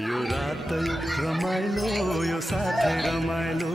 यो रातै रमाइलो यो साथै रमाइलो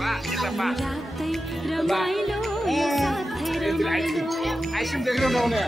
रातै रमाइलो यो साथै रमाइलो आइसक्रिम देख्नु नहुने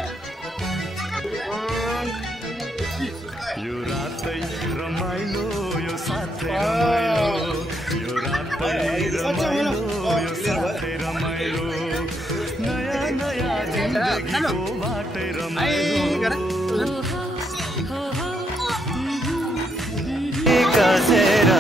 यो रातै रमाइलो यो साथै रमाइलो यो रातै रमाइलो यो साथै रमाइलो नयाँ नयाँ जिन्दगीको बाटै रमाइलो Casera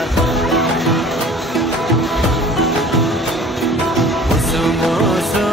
Musu musu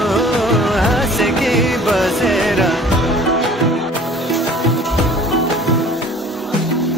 hase ki basera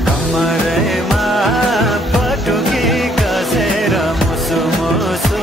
Kamare ma patu ki casera Musu musu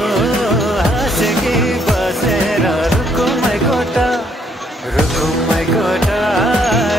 hase ki basera Ruko mai kota Ruko mai kota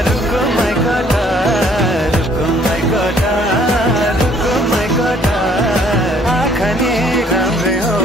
Ruko mai kota Ruko mai kota आँखानी राम्रै हो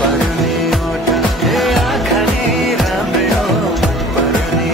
पर्ने ओठा ए आँखानी राम्रै हो पर्ने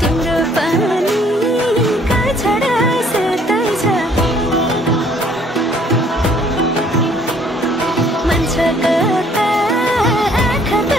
तिम्रो पानीका छडा सतै छ मन छ कता आँखा त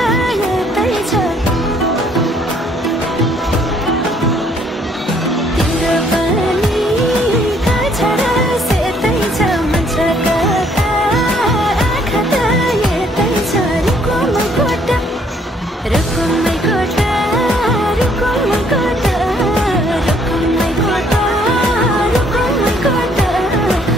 यतै छ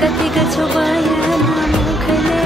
कति गर्छौ बयानमा मुखले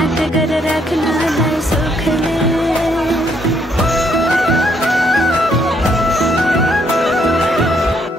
आँट गरेर राख्नलाई सुखले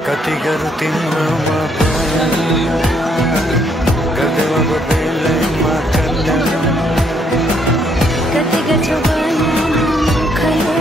कति गर्छु तिम्रोमा बयानमा गर्दै अब बेलैमा कल्याण कति गर्छौ बयानमा मुखले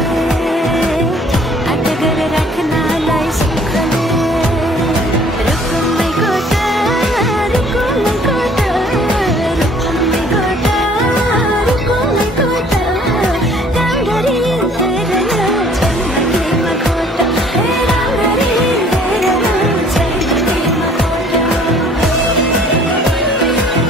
आँट गरेर राख्नलाई सुखले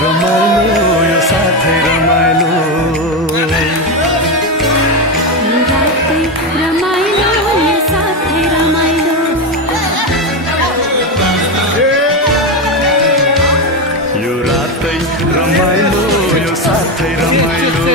रमाइलो यो साथै रमाइलो रातै रमाइलो यो साथै रमाइलो यो रातै रमाइलो यो साथै रमाइलो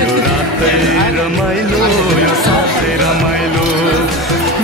यो रातै रमाइलो यो साथै रमाइलो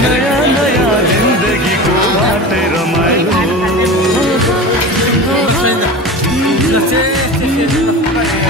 नयाँ नयाँ जिन्दगीको बाटै रमाइलो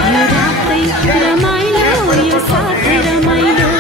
यो रातै रमाइलो यो साथै रमाइलो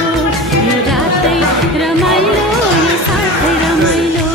यो रातै रमाइलो यो साथै रमाइलो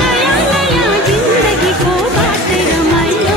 नयाँ नयाँ जिन्दगीको बाटै रमाइलो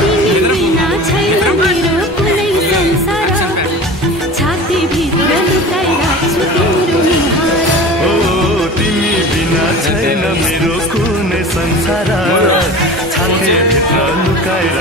तिमी बिना छ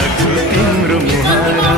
राख्छु तिम्रो मुहारा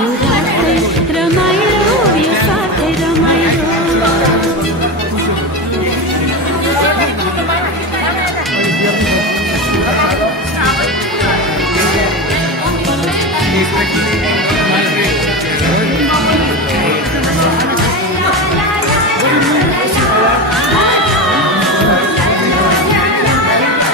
यो रातै रमाइलो यो साथै रमाइलो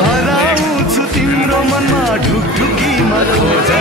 हराउँछु तिम्रो मनमा ढुकढुकीमा खोजा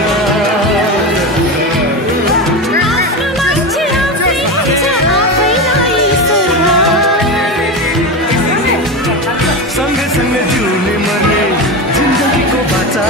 सँगै जिउने मर्ने जिन्दगीको बाचा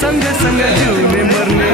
सँगै जिउने मर्ने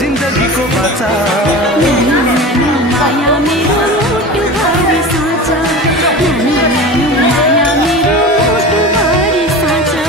जिन्दगीको बाचा माया मेरो मुटु भरि साँचा नानो माया मेरो मुटु भरि साँचा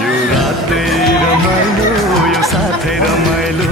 यो रातै रमाइलो यो साथै रमाइलो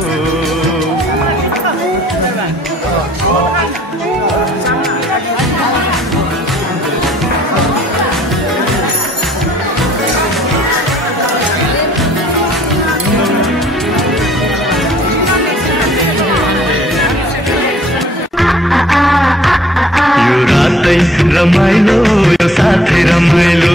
रमाइलो यो साथै रमाइलो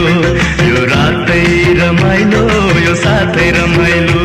यो रातै रमाइलो यो साथै रमाइलो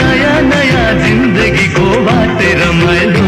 नयाँ नयाँ जिन्दगीको बाटै रमाइलो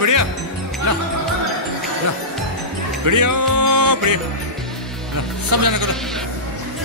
बढ़िया ना ना बढ़िया बढ़िया ना समझाना करो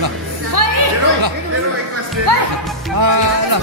ना ना ना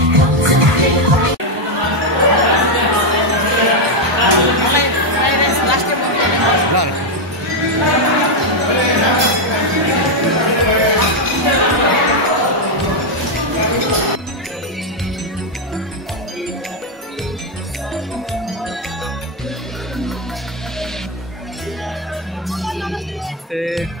नमस्ते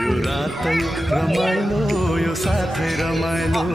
यो रातै रमाइलो यो साथै रमाइलो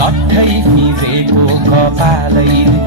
लट्ठै फिरेको कपालैले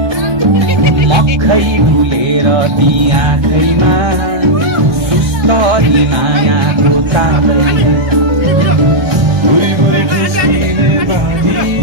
लक्खै भुलेर ती आँखैमा सुस्तरी मायाको तालैले घुरी ठुस्किने बानी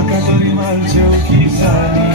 आकाशरी मान्छौ कि सानी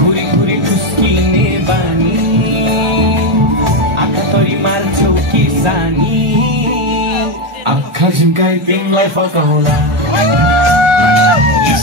घुरी ठुस्किने बानी आकाशरी मान्छौ कि सानी आँखा झिम्काइ तिमीलाई फकाउला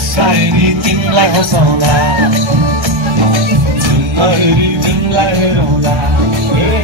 सारी तिमीलाई हँसाउला झुम्मरी तिमीलाई हेरौँला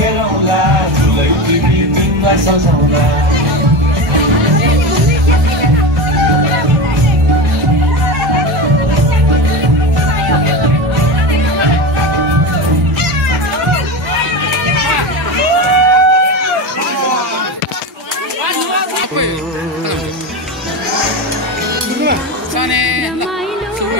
हेरौँला झुलै टिभी तिमीलाई सजाउला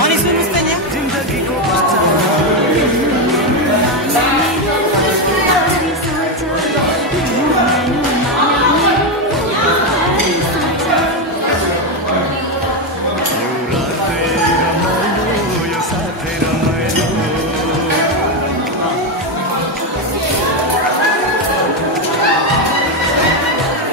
Ani sunnus tanya?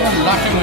Last time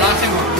last time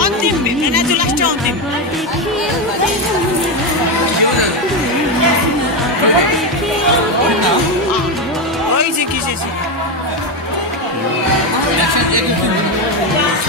अन्तिम भेट्दैन जो लास्ट अन्तिम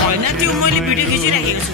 होइन त्यो मैले भिडियो खिचिराखेको छु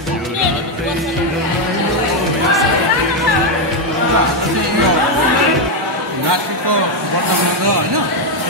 नातिको वर्तमानको होइन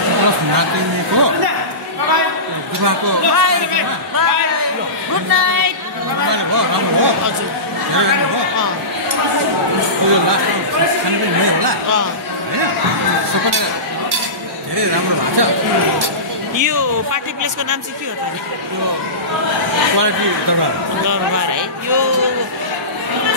प्लस नातिनीको दुवाको गुड नाइट भयो राम्रो भयो हजुर धेरै राम्रो भयो त्यो लास्टमा खाने पनि नै होला होइन सबैले धेरै राम्रो भएको छ यो पार्टी प्लेसको नाम चाहिँ के हो त यो क्वालिटी दरबार है यो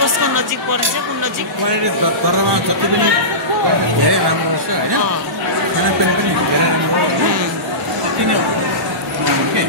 कसको नजिक पर्छ कुन नजिक क्वालिटी दरबारमा जति पनि धेरै राम्रो रहेछ होइन खानापिना पनि धेरै राम्रो अति नै के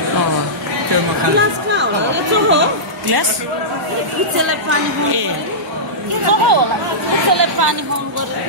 त्यो म खाना ग्लास इच्छालाई पानी ए इच्छालाई पानी पाउनु पर्यो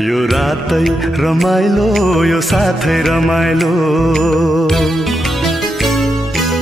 यो रातै रमाइलो यो साथै रमाइलो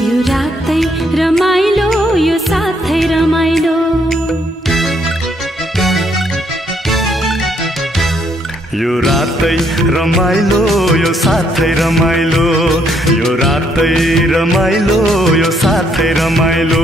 यो रातै रमाइलो यो साथै रमाइलो यो रातै रमाइलो यो साथै रमाइलो यो रातै रमाइलो यो साथै रमाइलो